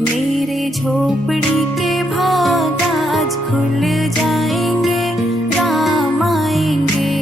मेरे झोपड़ी के भाग आज खुल जाएंगे, राम आएंगे,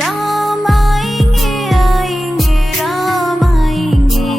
राम आएंगे, आएंगे, राम आएंगे।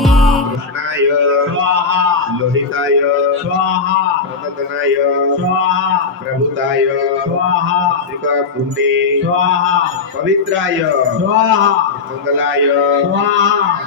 कृष्णाय स्वाहा, लोहिताय स्वाहा, प्रततनाय स्वाहा, प्रभुताय स्वाहा, त्रिकाकुंडे स्वाहा, पवित्राय स्वाहा, मंगलाय स्वाहा,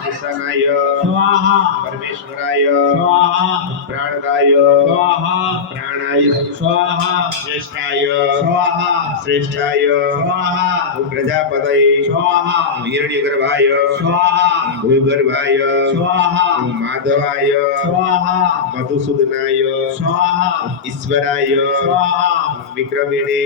ईशानाय स्वाहा, परमेश्वराय स्वाहा, प्राणदाय स्वाहा, प्राणाय स्वाहा, श्रेष्ठाय स्वाहा, श्रेष्ठाय स्वाहा, प्रजापतये स्वाहा, हिरण्यगर्भाय स्वाहा, भूगर्भाय स्वाहा, माधवाय स्वाहा, मधुसूदनाय स्वाहा, ईश्वराय स्वाहा, विक्रमिणे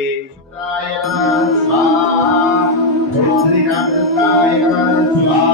स्वाहा, ओम श्री रामकृष्णाय स्वाहा,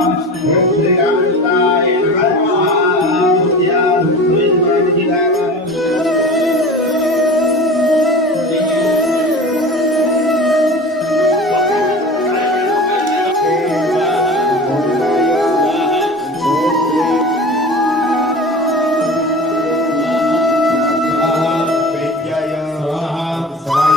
ओम श्री रामकृष्णाय स्वाहा।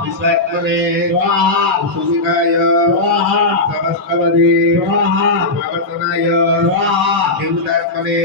विश्वात्मने स्वाहा, सुशिकाय स्वाहा, नमस्कवदे स्वाहा, भगवतनाय स्वाहा, देवतात्मने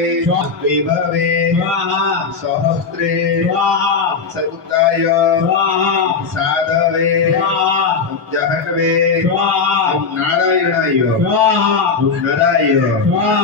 वैभवे स्वाहा, सहस्रे स्वाहा, सकुताय स्वाहा, साधवे स्वाहा, जहन्वे स्वाहा, नारायणाय स्वाहा, नराय स्वाहा,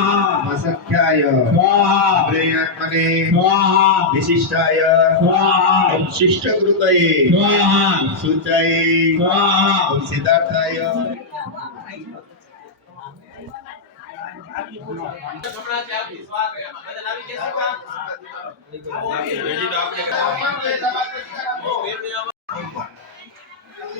असख्याय स्वाहा, प्रेयात्मने स्वाहा, विशिष्टाय स्वाहा, शिष्टकृतये स्वाहा, शुचाये स्वाहा, सिद्धार्थाय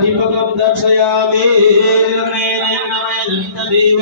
दीपकं दर्शयामि देव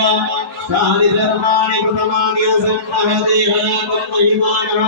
सानि धर्माणि प्रथमानि असन्नः देहनाकं महिमानः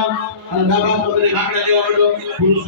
अंधाबाद वगैरे खाकडे देवाकडे पुरुष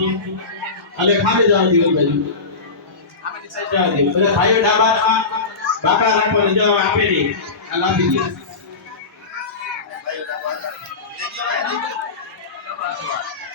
अले खाली जाऊ दियो बाजू આમાંથી સાઈડ જવા દે એટલે ભાઈઓ ડાબામાં બાકા રાખવાનો જવાબ આપે નહીં આ લાપી દે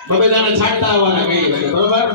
બબેદાને છાંટતા આવવાના કઈ બરોબર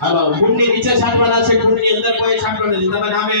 હાલો ગુંડી નીચે છાંટવાના છે ગુંડી અંદર કોઈ છાંટવા નથી તમે નામે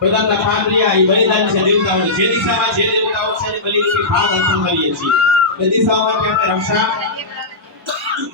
બધાના ખાંડરિયા એ બલિદાન છે દેવતાઓ જે દિશામાં જે દેવતાઓ છે બલિની ભાગ અર્પણ કરીએ છીએ એ દિશામાં આપણે રક્ષા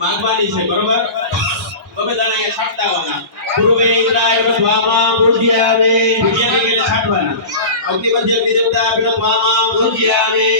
માંગવાની છે બરોબર બબેદાને અહીંયા છાંટતા આવવાના પૂર્વે ઇન્દ્રાય વામા પૂજ્યાવે પૂજ્યાને છાંટવાના अग्निपद्य अग्निदेवताभ्यो नमः पूजयामि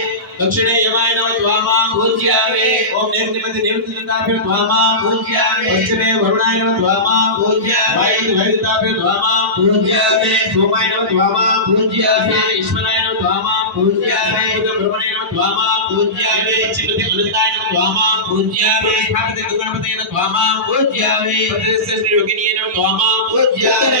दक्षिणे यमाय नमः पूजयामि ओम नेत्रिमति देवताभ्यो नमः पूजयामि पश्चिमे वरुणाय नमः पूजयामि वायु देवताभ्यो नमः पूजयामि सोमाय नमः पूजयामि ईश्वराय नमः पूजयामि ब्रह्मणे नमः पूजयामि चित्ते अनुदाय नमः पूजयामि स्थापते गणपते नमः पूजयामि प्रतिष्ठित श्री योगिनी नमः पूजयामि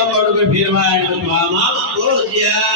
बाबा भीरवाय नमः पूजयामि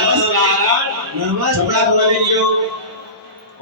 नमस्कार बोलियो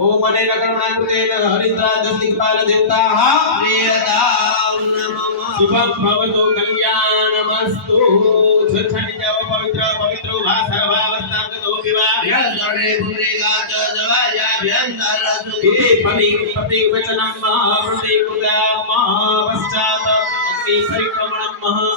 ओम अनेन कर्मणाकृतेन हरिद्रा दशदिक्पाल देवताः प्रियतां नमः शुभं भवतु कल्याणमस्तु सुरक्षणिजव पवित्र पवित्रो वा सर्वावस्थां गतो विवा यजने पुरीगात जवायाभ्यन्तर सुति पति वचनं महाप्रति उदाम पश्चात अग्नि परिक्रमणं महा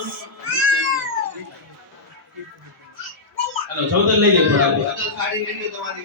हेलो चौधर ले जाओ थोड़ा साड़ी ले लो तुम्हारी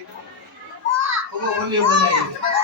કોકો બોલ્યો બનાવી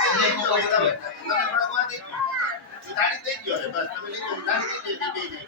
એને કોકો તમે થોડા કોણ ઉધારી દઈ ગયો છે બસ તમે લઈ ઉધારી દઈ દે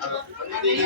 હાલો તમે દઈ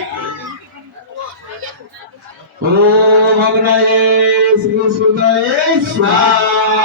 ઓમ અગ્નયે શ્રી સુદાય સ્વાહા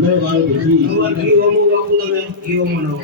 લે બાળ બધી ઘી ઓમો બાપુ તમે ઘી ઓમો નો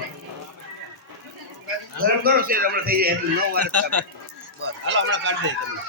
ગરમ કરો છે હમણાં થઈ જાય એટલે 9 વાર બસ હાલો હમણાં કાઢ દે તમે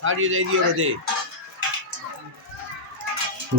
સાડી દઈ દિયો બધે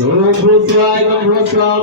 ઓમ ભૂસ્વાય નમઃ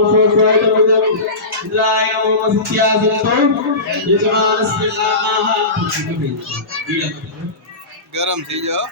ભૂસ્વાય નમઃ ઇન્દ્રાય નમઃ સત્યાસંતો યજમાનસ્ય નામઃ ગરમ થઈ જાઓ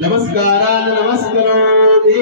નમસ્કારાન નમસ્કરોમિ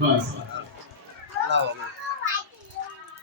બસ લાવો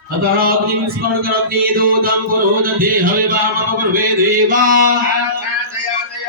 अतः अग्निं स्मरण करते दूतं पुरोदधे हविवामपवर्वे देवा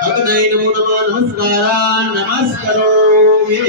अग्नये नमो नमः नमस्कारान् नमस्करोमि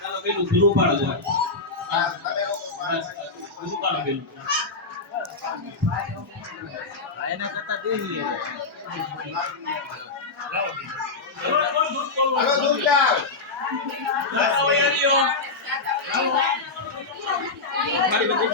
ચાલો પેલું ધૂળું પાડો હા તમે લોકો ધૂળું પાડો પેલું એના કરતા દેહી હાલો દૂધ લાવ મારી બધી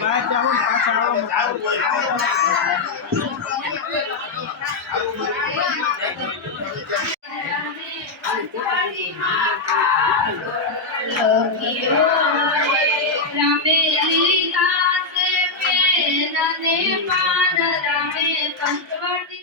બહાર જાઓ પાછા આવો रामेली दासे पेनने पान रामे पंचवटी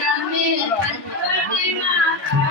रामे पंचवटी माता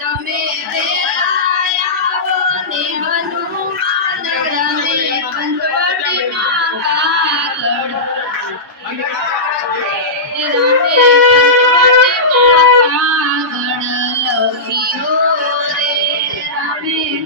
तमे देलाया वो ने हनुमान रामे पंचवटी माता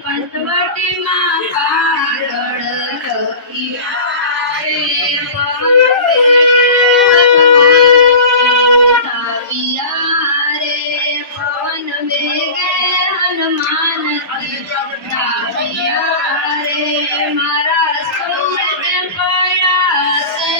पंचवटी माँ कागड़ लखिया रे पवन धाविया रे पवन वेगे हनुमान धाविया रे मारा सूरज पड़ा से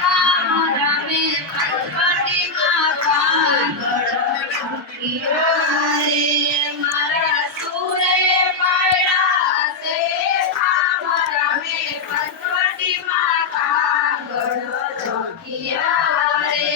हमारा में पंचवटी माँ कागड़ लखिया रे मारा सूरज पड़ा से हमारा में पंचवटी माँ कागड़ लखिया रे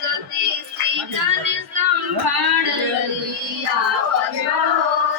सती सीता ने संभाल लिया बजो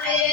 रे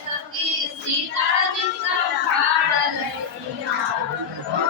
सती सीता ने संभाल लिया बजो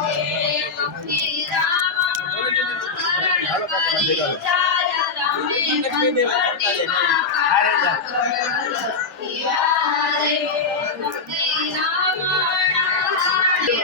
रे कपी रावण हरण करी जाय रामे पंचवटी माँ कागड़ लखिया रे कपी रावण हरण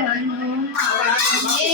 हनुमान रामे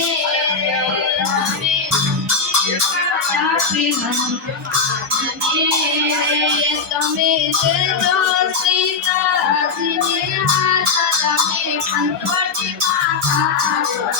તમે દેજો સીતાજીને હાથ રામે पंचवटी माँ कागड़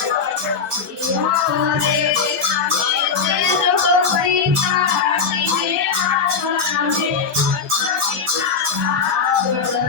રે તમે દેજો સીતાજીને હાથ રામે पंचवटी माँ कागड़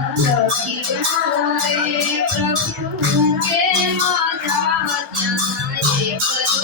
રે પ્રભુ કે મજાવત્યા એક રે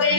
રે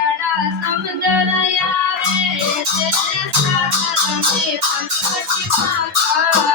અડા સમુદ્ર આવે તે સાગરમે પંચવટી માતા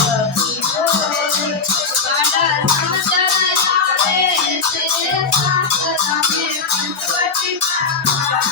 ગણલખીઓ રે અડા સમુદ્ર આવે તે સાગરમે પંચવટી માતા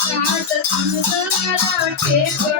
સાત સમુદ્ર ઠેકડો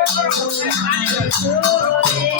રે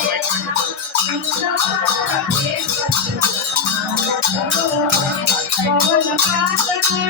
પવન પાતળે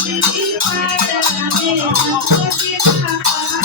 બાંધી પાડમે પંચવટી માતા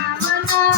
ગણલખીઓ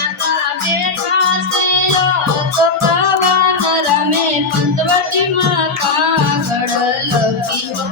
માતા બેઠા છે તો પવન રમે પંચવટી માતા ગણલખીઓ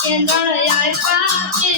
કેંદળિયા પાકે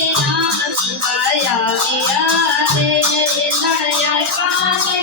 આયા ગયા રે કેંદળિયા પાકે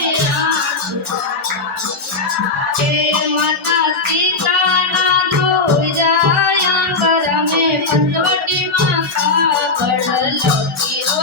માતા સીતાના ધોજા અંગરમે પંચવટી માતા ગણલખીઓ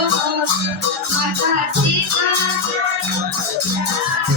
માતા સીતા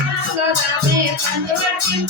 અંગરમે પંચવટી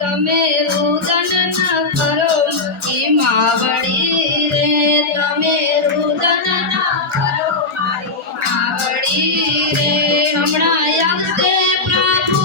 તમે રુદન ન કરો મુખી માવડી રે તમે રુદન ન કરો મારી માવડી રે હમણાં આવશે પ્રભુ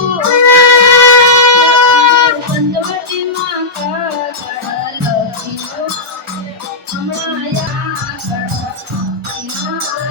પંચવટી માતા ગણલખીઓ હમણાં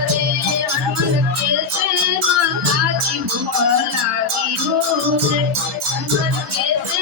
રે હનુમાન કે છે માતાજી ભૂખ લાગી રે હનુમાન કે છે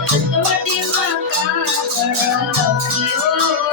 પંચવટી માતા ગણલખીઓ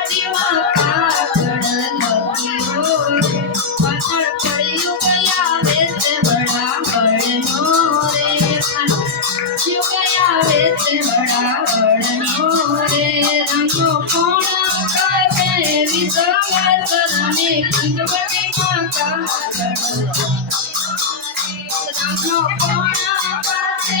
કોણા પાસે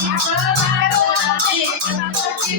વિશ્વવાળો રમે ગણપતિ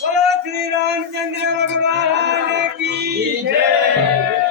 बोलो श्री रामचंद्र भगवान की जय।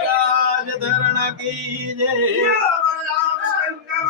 राज धरण की जय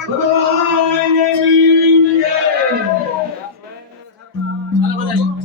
भगवान की जय।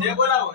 जय बोलाओ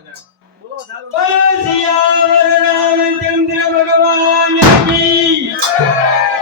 बोलो सियावर रामचंद्र भगवान की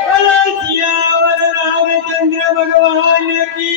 बोलो सियावर रामचंद्र भगवान की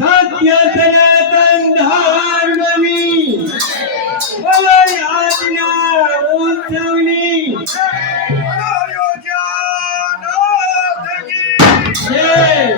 सत्य सनातन धर्मनी बोलो आज्ञा उत्सवनी जय।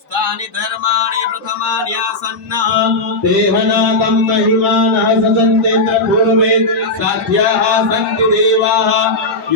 स्थानि धर्माणि प्रथमान्यासन्न देहनाकं महिमानः ससन्तेऽत्र पूर्वे साध्याः सन्ति देवाः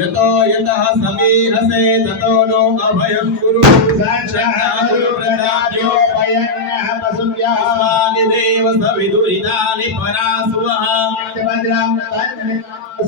यतो यतः समीहसे ततो नो अभयं कुरु साक्षात् गुरुप्रसाद्योपयन्नः पशुभ्यः स्वानि देव सविदुरितानि परासुवः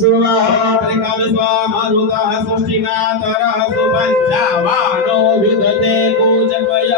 सुवाहरिकामस्वामरुतः सृष्टिमातरः सुपञ्चावानो विदते पूजपय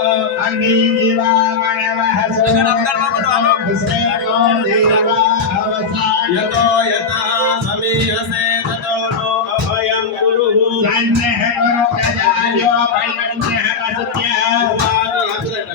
यतो यतः समीहसे ततो नो अभयं कुरु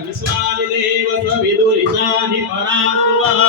विश्वानि देव सविदुरितानि परासुवः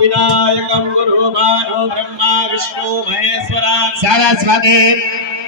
विनायकं गुरु भानो ब्रह्मा विष्णु महेश्वरा सरस्वती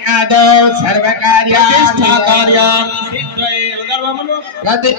यादो सर्वकार्याणि कार्याणि सिद्धये गर्वमनु गति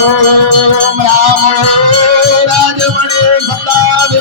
ओम राम राजमणि सदावि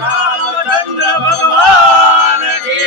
रामचंद्र भगवान की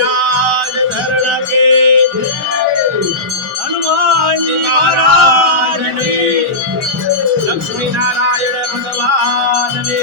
राज धरण की हनुमान जी महाराज की लक्ष्मी नारायण भगवान ने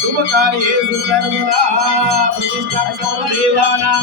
शुभ कार्येषु सर्वदा प्रतिष्ठा देवानां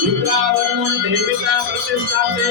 शुक्रावरुण देवता प्रतिष्ठाते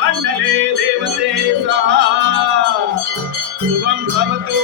मंडले देवते सहा शुभं भवतु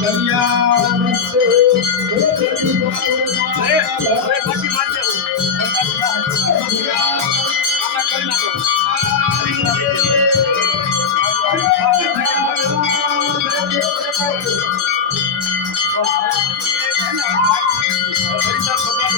कल्याणमस्तु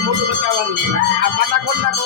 મોટું બતાવવાનું આ પાટા ખોલ નાખો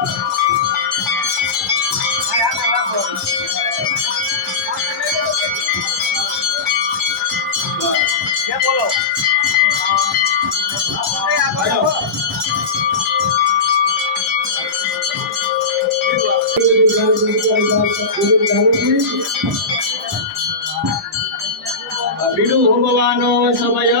બીડું હોમવાનો સમય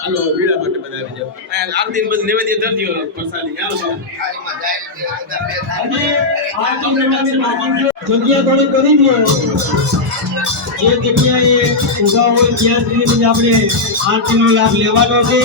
હાલો બીડા માટે બધા આવી જાઓ આરતી બસ નૈવેદ્ય ધરતી હોય પ્રસાદી હાલો થાળીમાં જાય છે, બધા બે થાય. અને આરતી કરવાની બાકી છે. જગ્યા થોડી કરી દો. જે જગ્યાએ ઊભા હોય ત્યાં સુધી આપણે આરતીનો લાભ લેવાનો છે.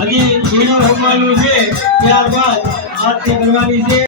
હજી બીડું હોમવાનું છે, ત્યારબાદ આરતી કરવાની છે.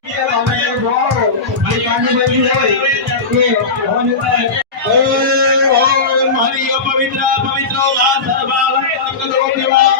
મારી પવિત્ર પવિત્ર વાત સર્વાવરે અંગદો દેવા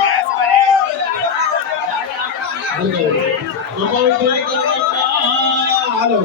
હાલો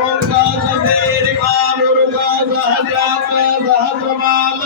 ઓમ કાસેર કામુરુગા સહજાત સહસ્રમાલ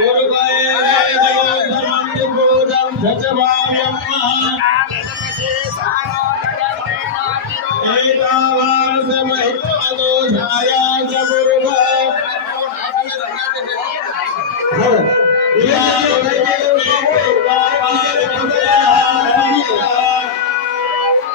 ઉરુગાય જગોધર્મં બોધં સચવાયમ एतावान समहितमदो छाया जबुरुगा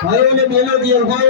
भाइयों ने बहनों की अभाव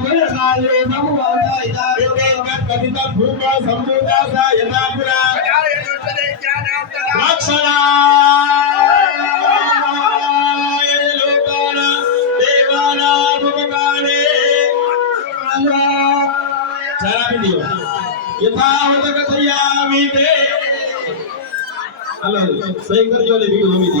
सही कर जो ले वीडियो हमें दी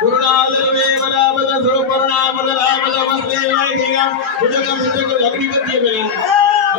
गुरुनाथर्वे वरावद सुरपर्णामद रामद वस्ते वाइकेगा मुझे अग्नि कर दिए मैंने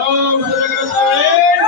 ओम सदगुरुदेव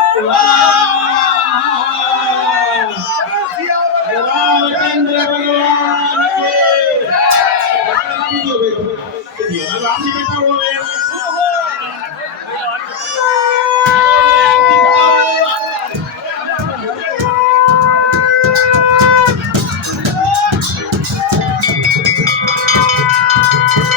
रामचंद्र भगवान के राम बेटा हुआ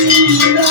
Thank you.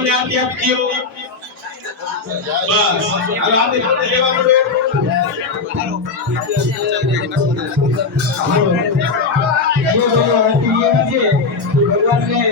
ભગવાનને આરતી આપી દો બસ હવે આરતી પોતે લેવા માંડો ભગવાનને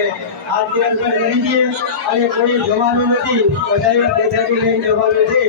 આરતી અર્પણ કરી દઈએ અને કોઈ જવાનું નથી બધાએ પ્રસાદી લઈને જવાનું છે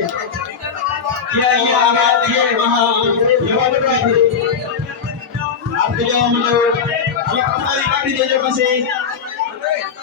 ત્યાં અહીંયા આરતી જવાનું નથી આરતી લેવા માંડો હવે પ્રસાદી કાઢી દેજો પછી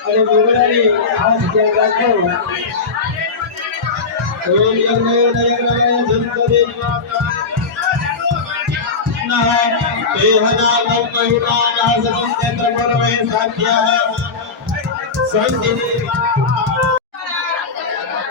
અને ગોગડાની ખાસ ધ્યાન રાખજો ઓમ યજ્ઞ દયગ્રહય જંતદેવા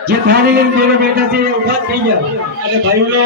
જે થાળી લઈને બેઠા બેઠા છે ઉભા થઈ ગયા અને ભાઈઓ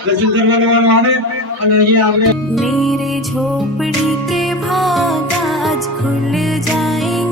દર્શન કરવાનું આવે અને અહીંયા આપણે मेरे झोपड़ी के भाग आज खुल जाएंगे